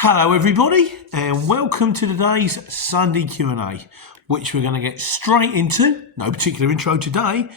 Hello everybody and welcome to today's Sunday Q&A, which we're going to get straight into, no particular intro today,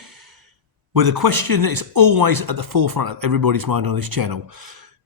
with a question that is always at the forefront of everybody's mind on this channel.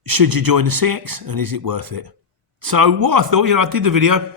Should you join the CX and is it worth it? So what I thought, I did the video,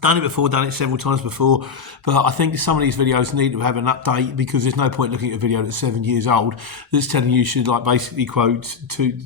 done it before, done it several times before, but I think some of these videos need to have an update because there's no point looking at a video that's 7 years old that's telling you should basically quote to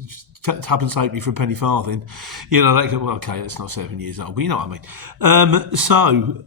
Tuppence halfpenny for a penny farthing. Okay, that's not 7 years old, but you know what I mean. So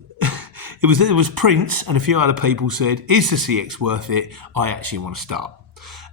it was Prince and a few other people said, is the CX worth it? I actually want to start.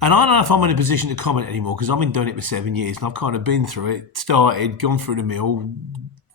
And I don't know if I'm in a position to comment anymore because I've been doing it for 7 years and I've kind of been through it, started, gone through the mill,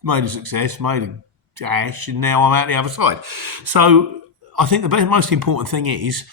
made a success, made a dash, and now I'm out the other side. So I think the most important thing is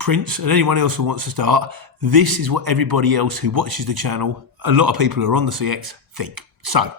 Prince and anyone else who wants to start, this is what everybody else who watches the channel, a lot of people who are on the CX, think. So,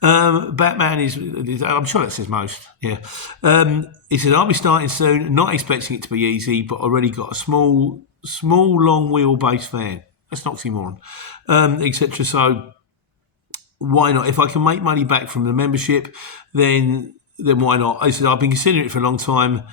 Batman is, I'm sure that says most, yeah. He said, I'll be starting soon, not expecting it to be easy, but already got a small long wheelbase van. That's an oxymoron, etc. So, why not? If I can make money back from the membership, then why not? I said, I've been considering it for a long time,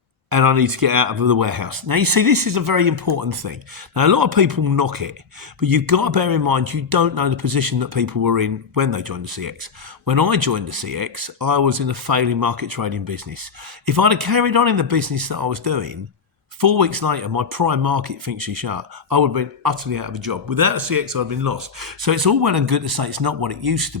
and I need to get out of the warehouse. Now, you see, this is a very important thing. Now, a lot of people knock it, but you've got to bear in mind, you don't know the position that people were in when they joined the CX. When I joined the CX, I was in a failing market trading business. If I'd have carried on in the business that I was doing, 4 weeks later, my prime market thinks she shut, I would have been utterly out of a job. Without a CX, I'd have been lost. So it's all well and good to say it's not what it used to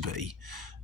be,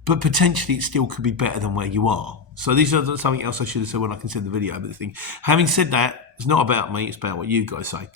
but potentially it still could be better than where you are. So these are something else I should have said when I considered the video. But the thing, having said that, it's not about me, it's about what you guys say.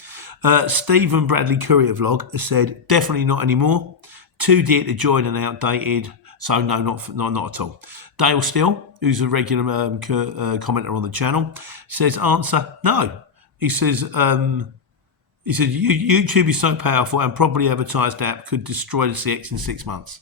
Stephen Bradley Courier vlog has said, definitely not anymore. Too dear to join and outdated. So no, not at all. Dale Steele, who's a regular commenter on the channel, says answer, no. He says, YouTube is so powerful and properly advertised app could destroy the CX in 6 months.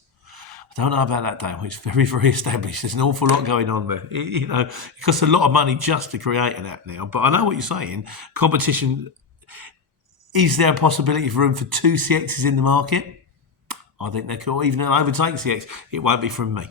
I don't know about that, Dale. It's very, very established. There's an awful lot going on there. It costs a lot of money just to create an app now. But I know what you're saying. Competition, is there a possibility for room for 2 CXs in the market? I think there could, even an overtake CX. It won't be from me.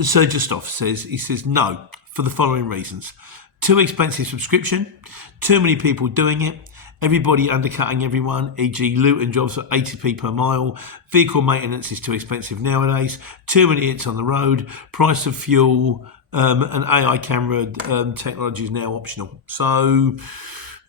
Sergio Stoff says, no, for the following reasons. Too expensive subscription, too many people doing it, everybody undercutting everyone, e.g. loot and jobs for 80p per mile, vehicle maintenance is too expensive nowadays, too many hits on the road, price of fuel, and AI camera technology is now optional. So,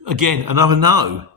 again, another no.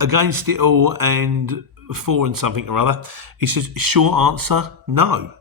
Against it all and for and something or other. He says, short answer, no.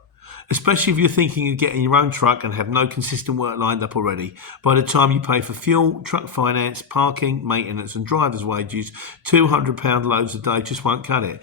Especially if you're thinking of getting your own truck and have no consistent work lined up already. By the time you pay for fuel, truck finance, parking, maintenance and driver's wages, £200 loads a day just won't cut it.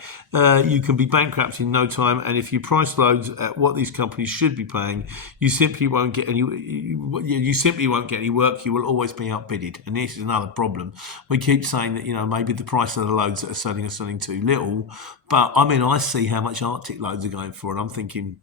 You can be bankrupt in no time, and if you price loads at what these companies should be paying, you simply won't get any work. You will always be outbidded. And this is another problem. We keep saying that, maybe the price of the loads that are selling too little. But I see how much Arctic loads are going for, and I'm thinking,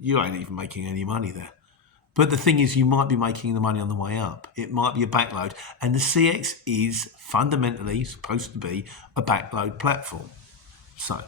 you ain't even making any money there. But the thing is, you might be making the money on the way up. It might be a backload. And the CX is fundamentally supposed to be a backload platform. So,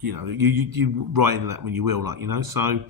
you write into that when you will, So,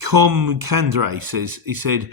Com Candre says, he said,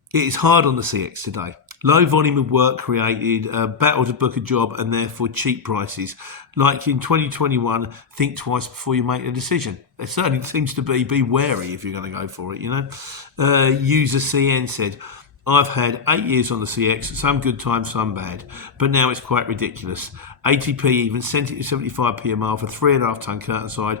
it is hard on the CX today. Low volume of work created, battle to book a job, and therefore cheap prices. Like in 2021, think twice before you make a decision. It certainly seems to be wary if you're going to go for it, User CN said, I've had 8 years on the CX, some good times, some bad, but now it's quite ridiculous. ATP even sent it to 75p a mile for 3.5 ton curtain side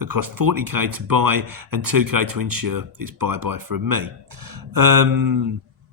that cost 40k to buy and 2k to insure. It's bye-bye from me.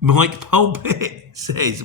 Mike Pulpit says,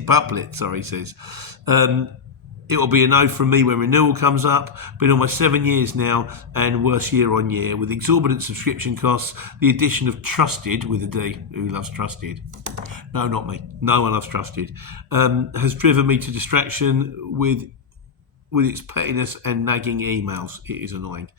it will be a no from me when renewal comes up. Been almost 7 years now and worse year on year with exorbitant subscription costs. The addition of Trusted with a D, who loves Trusted? No, not me. No one loves Trusted. Has driven me to distraction with with its pettiness and nagging emails. It is annoying.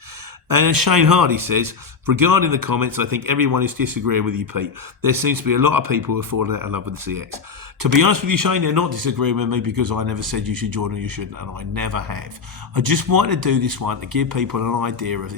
And Shane Hardy says, regarding the comments, I think everyone is disagreeing with you, Pete. There seems to be a lot of people who have fallen out of love with the CX. To be honest with you, Shane, they're not disagreeing with me because I never said you should join or you shouldn't, and I never have. I just wanted to do this one to give people an idea of,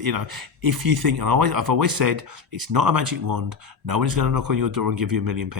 if you think, and I've always said, it's not a magic wand. No one's going to knock on your door and give you £1 million.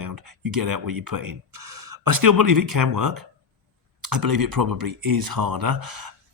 You get out what you put in. I still believe it can work. I believe it probably is harder.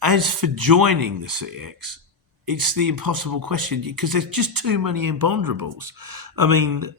As for joining the CX, it's the impossible question because there's just too many imponderables. I mean,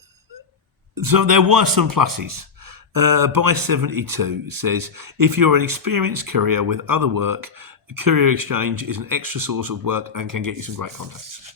so there were some pluses. By 72 says, if you're an experienced courier with other work, the Courier Exchange is an extra source of work and can get you some great contacts.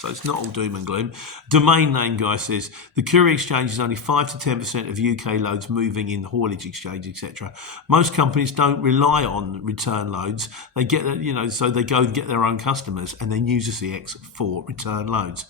So it's not all doom and gloom. Domain name guy says, the Courier Exchange is only 5 to 10% of UK loads moving in haulage exchange, etc. Most companies don't rely on return loads. They get, so they go and get their own customers and then use the CX for return loads.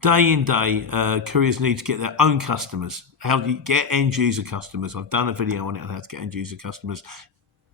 Day in, day, couriers need to get their own customers. How do you get end user customers? I've done a video on it on how to get end user customers.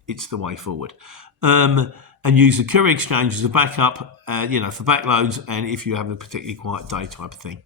It's the way forward. And use the Courier Exchange as a backup, for backloads and if you have a particularly quiet day type of thing.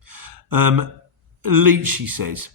Leachy says,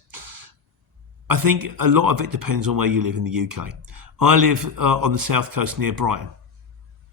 I think a lot of it depends on where you live in the UK. I live on the south coast near Brighton.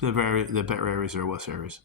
There are better areas, there are worse areas.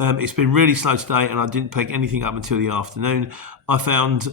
It's been really slow today and I didn't pick anything up until the afternoon. I found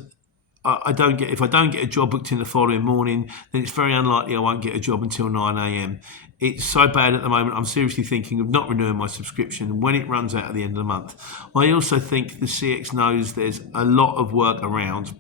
if I don't get a job booked in the following morning, then it's very unlikely I won't get a job until 9 a.m. It's so bad at the moment, I'm seriously thinking of not renewing my subscription when it runs out at the end of the month. I also think the CX knows there's a lot of work around,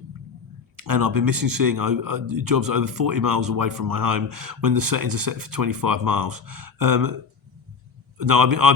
and I've been missing seeing jobs over 40 miles away from my home when the settings are set for 25 miles. I've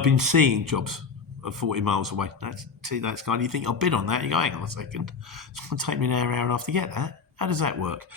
been seeing jobs of 40 miles away. That's kind of, you think I'll bid on that, you go, hang on a second, it's going to take me an hour and a half to get that. How does that work?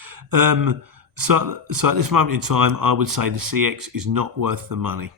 So at this moment in time, I would say the CX is not worth the money.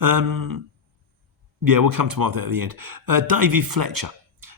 We'll come to my that at the end. David Fletcher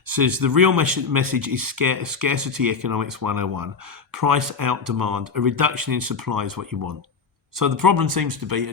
says the real message is scarcity economics 101. Price out demand. A reduction in supply is what you want. So the problem seems to be,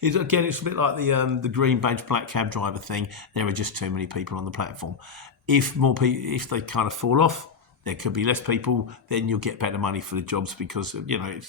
it's a bit like the green badge black cab driver thing. There are just too many people on the platform. If more people, if they kind of fall off, there could be less people. Then you'll get better money for the jobs because it's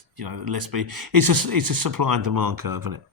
a supply and demand curve, isn't it?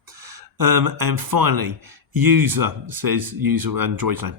And finally, user Android name.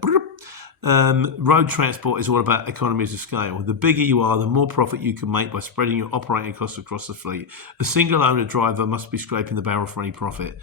Road transport is all about economies of scale. The bigger you are, the more profit you can make by spreading your operating costs across the fleet. A single owner driver must be scraping the barrel for any profit.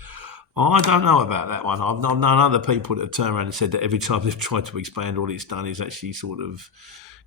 I don't know about that one. I've known other people that have turned around and said that every time they've tried to expand, all it's done is actually sort of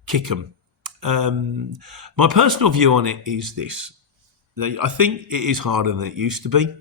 kick them. My personal view on it is this. I think it is harder than it used to be.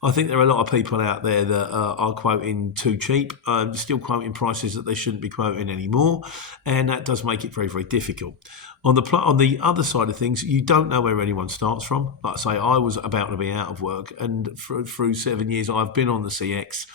I think there are a lot of people out there that are quoting too cheap, still quoting prices that they shouldn't be quoting anymore, and that does make it very, very difficult. On the other side of things, you don't know where anyone starts from. Like I say, I was about to be out of work, and through 7 years I've been on the CX.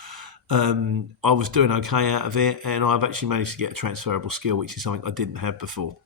I was doing okay out of it, and I've actually managed to get a transferable skill, which is something I didn't have before.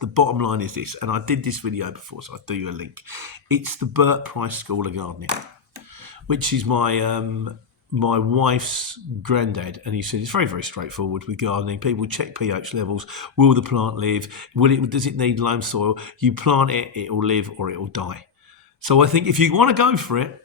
The bottom line is this, and I did this video before, so I'll do you a link. It's the Burt Price School of Gardening, which is my wife's granddad, and he said it's very, very straightforward with gardening. People check pH levels. Will the plant live? Does it need loam soil? You plant it, it will live or it will die. So I think if you want to go for it,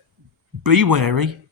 be wary.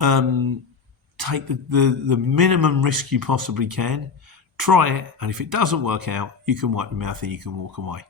Take the minimum risk you possibly can. Try it, and if it doesn't work out, you can wipe your mouth and you can walk away.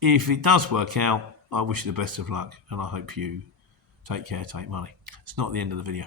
If it does work out, I wish you the best of luck, and I hope you take care, take money. It's not the end of the video.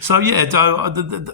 So yeah,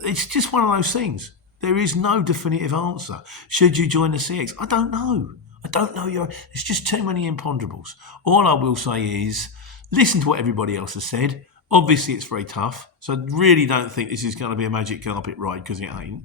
it's just one of those things. There is no definitive answer. Should you join the CX? I don't know. There's just too many imponderables. All I will say is, listen to what everybody else has said. Obviously, it's very tough. So I really don't think this is going to be a magic carpet ride, because it ain't.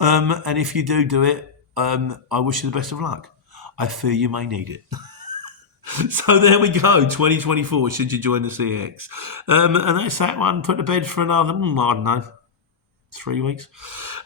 And if you do it, I wish you the best of luck. I fear you may need it. So there we go, 2024, should you join the CX? And that's that one, put to bed for another, I don't know, 3 weeks.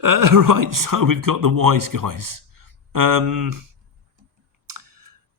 Right, so we've got the wise guys.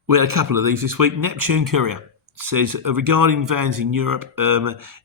We had a couple of these this week. Neptune Courier. says regarding vans in Europe,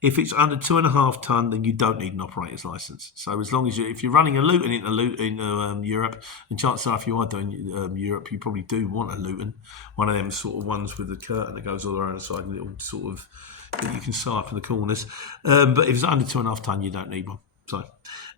if it's under 2.5 tonne, then you don't need an operator's license. So as long as if you're running a Luton into Europe, and chances are if you are doing Europe, you probably do want a Luton, one of them sort of ones with the curtain that goes all around the side, and little sort of that you can sew up in the corners. But if it's under 2.5 tonne, you don't need one. So,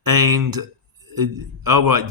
and all right.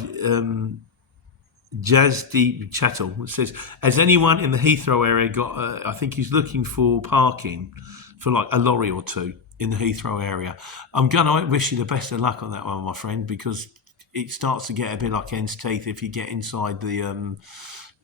Jazz Deep Chattel says, has anyone in the Heathrow area got, I think he's looking for parking for like a lorry or two in the Heathrow area. I'm going to wish you the best of luck on that one, my friend, because it starts to get a bit like hen's teeth if you get inside the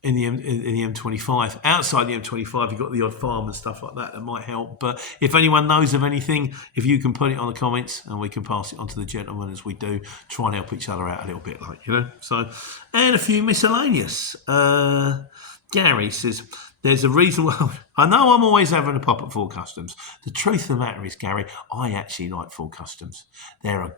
in the M25. Outside the M25, you've got the odd farm and stuff like that might help. But if anyone knows of anything, if you can put it on the comments and we can pass it on to the gentlemen as we do, try and help each other out a little bit, like, you know. So, and a few miscellaneous. Gary says, there's a reason why I know I'm always having a pop at Ford Customs. The truth of the matter is, Gary, I actually like Ford Customs. They're a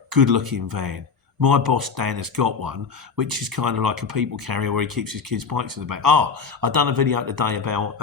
good looking van. My boss, Dan, has got one, which is kind of like a people carrier where he keeps his kids' bikes in the back. I've done a video today about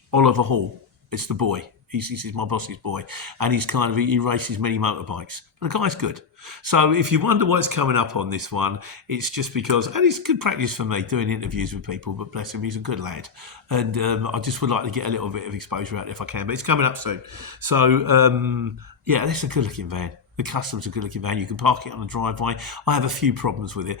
Oliver Hall. It's the boy. He's my boss's boy. And he races mini motorbikes. The guy's good. So if you wonder what's coming up on this one, it's just because, and it's good practice for me doing interviews with people, but bless him, he's a good lad. And I just would like to get a little bit of exposure out there if I can, but it's coming up soon. So, yeah, it's a good looking van. The Customs are a good looking van. You can park it on the driveway. I have a few problems with it.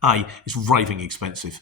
A, it's raving expensive.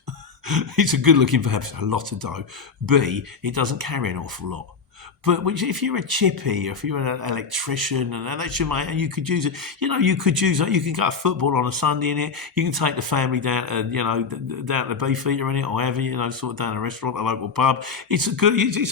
It's a good looking van, it's a lot of dough. B, it doesn't carry an awful lot. But if you're a chippy, or if you're an electrician, and that's your mate, and you could use it, you could use it. You can go to football on a Sunday in it. You can take the family down to, down to the Beefeater in it, or whatever, sort of down a restaurant, a local pub. It's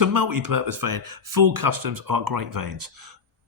a multi-purpose van. Ford Customs are great vans.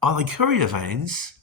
Are they courier vans?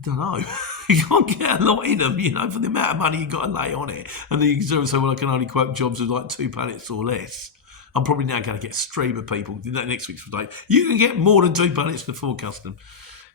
Don't know. You can't get a lot in them, for the amount of money you got to lay on it. And then you can say, well, I can only quote jobs of like 2 pallets or less. I'm probably now going to get a stream of people next week's date. You can get more than 2 pallets for Ford Custom.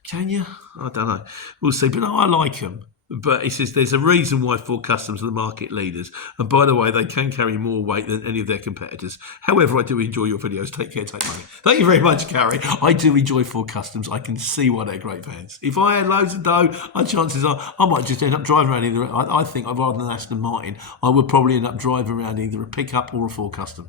Can you? I don't know. We'll see. But no, I like them. But he says there's a reason why Ford Customs are the market leaders. And by the way, they can carry more weight than any of their competitors. However, I do enjoy your videos. Take care, take money. Thank you very much, Gary. I do enjoy Ford Customs. I can see why they're great vans. If I had loads of dough, chances are I might just end up driving around either. I think rather than Aston Martin, I would probably end up driving around either a pickup or a Ford Custom.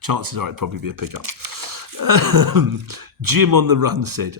Chances are it'd probably be a pickup. Jim on the Run said,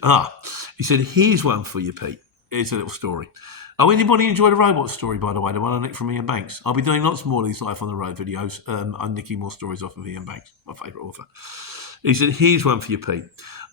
he said, here's one for you, Pete. Here's a little story. Anybody enjoy the robot story, by the way, the one I nicked from Ian Banks? I'll be doing lots more of these Life on the Road videos. I'm nicking more stories off of Ian Banks, my favourite author. He said, here's one for you, Pete.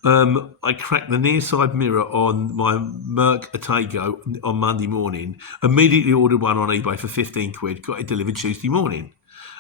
I cracked the near side mirror on my Merc Atago on Monday morning, immediately ordered one on eBay for 15 quid, got it delivered Tuesday morning.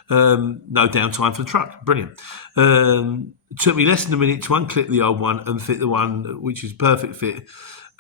No downtime for the truck. Brilliant. It took me less than a minute to unclip the old one and fit the one, which is perfect fit.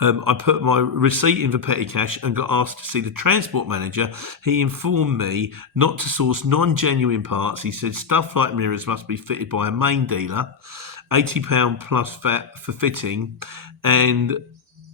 I put my receipt in for petty cash and got asked to see the transport manager. He informed me not to source non-genuine parts. He said stuff like mirrors must be fitted by a main dealer, £80 plus VAT for fitting, and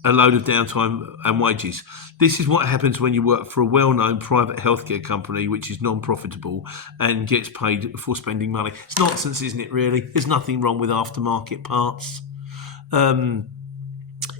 a load of downtime and wages. This is what happens when you work for a well-known private healthcare company which is non-profitable and gets paid for spending money. It's nonsense, isn't it, really? There's nothing wrong with aftermarket parts.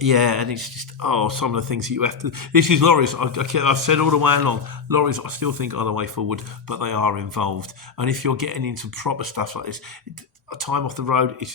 Yeah, and it's just, some of the things that you have to... This is lorries. I've said all the way along, lorries I still think are the way forward, but they are involved. And if you're getting into proper stuff like this, time off the road, it's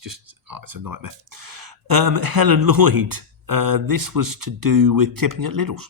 just, it's a nightmare. Helen Lloyd, this was to do with tipping at Lidl's.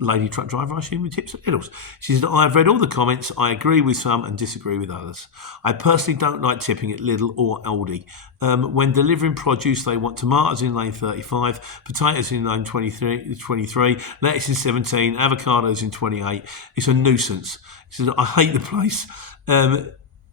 Lady truck driver, I assume, who tips at Lidl's. She said, I've read all the comments. I agree with some and disagree with others. I personally don't like tipping at Lidl or Aldi. When delivering produce, they want tomatoes in lane 35, potatoes in lane 23, lettuce in 17, avocados in 28. It's a nuisance. She said, I hate the place.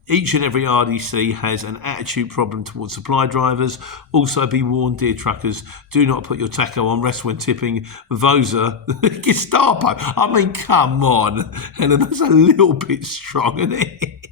Each and every RDC has an attitude problem towards supply drivers. Also, be warned, dear truckers, do not put your taco on rest when tipping. Vosa, Gestapo. I mean, come on. Helen, that's a little bit strong, isn't it?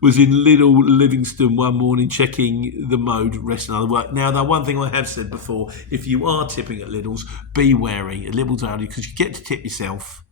Was in Little Livingston one morning checking the mode, rest and other work. Now, the one thing I have said before, if you are tipping at Lidl's, be wary at Lidl's Aldi, because you get to tip yourself,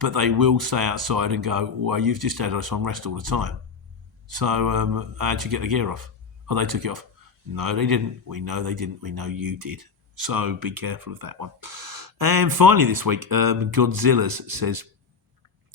but they will stay outside and go, well, you've just had us on rest all the time. So how'd you get the gear off? Oh, they took it off. No, they didn't. We know they didn't. We know you did. So be careful of that one. And finally this week, Godzilla's says,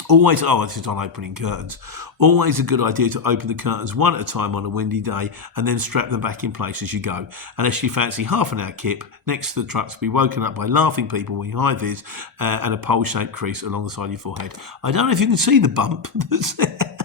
always, this is on opening curtains. Always a good idea to open the curtains one at a time on a windy day and then strap them back in place as you go. Unless you fancy half an hour kip next to the truck to be woken up by laughing people when you high vis and a pole-shaped crease along the side of your forehead. I don't know if you can see the bump that's there.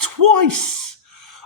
Twice!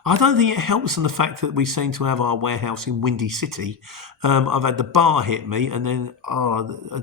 I don't think it helps on the fact that we seem to have our warehouse in Windy City. I've had the bar hit me, and then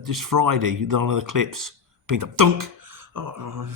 just Friday, one of the clips picked up, dunk. I'm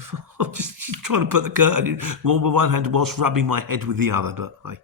just trying to put the curtain in with one hand whilst rubbing my head with the other, but hey,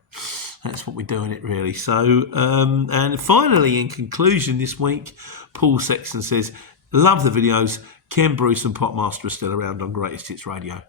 that's what we're doing it really. So, and finally, in conclusion this week, Paul Sexton says, love the videos. Ken Bruce and Popmaster are still around on Greatest Hits Radio.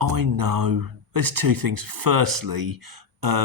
I know. There's two things. Firstly, I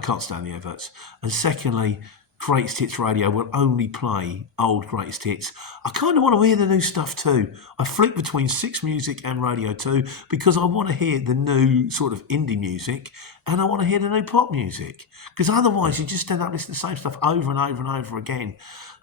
can't stand the adverts. And secondly, Greatest Hits Radio will only play old Greatest Hits. I kind of want to hear the new stuff too. I flick between Six Music and Radio 2 because I want to hear the new sort of indie music and I want to hear the new pop music. Because otherwise you just end up listening to the same stuff over and over and over again.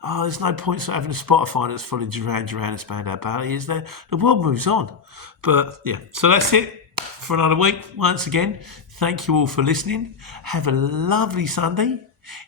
Oh, there's no point to having a Spotify that's full of Duran Duran and Spandau Ballet, is there? The world moves on. But yeah, so that's it for another week. Once again, thank you all for listening. Have a lovely Sunday.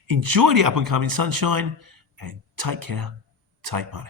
Enjoy the up and coming sunshine and take care. Take money.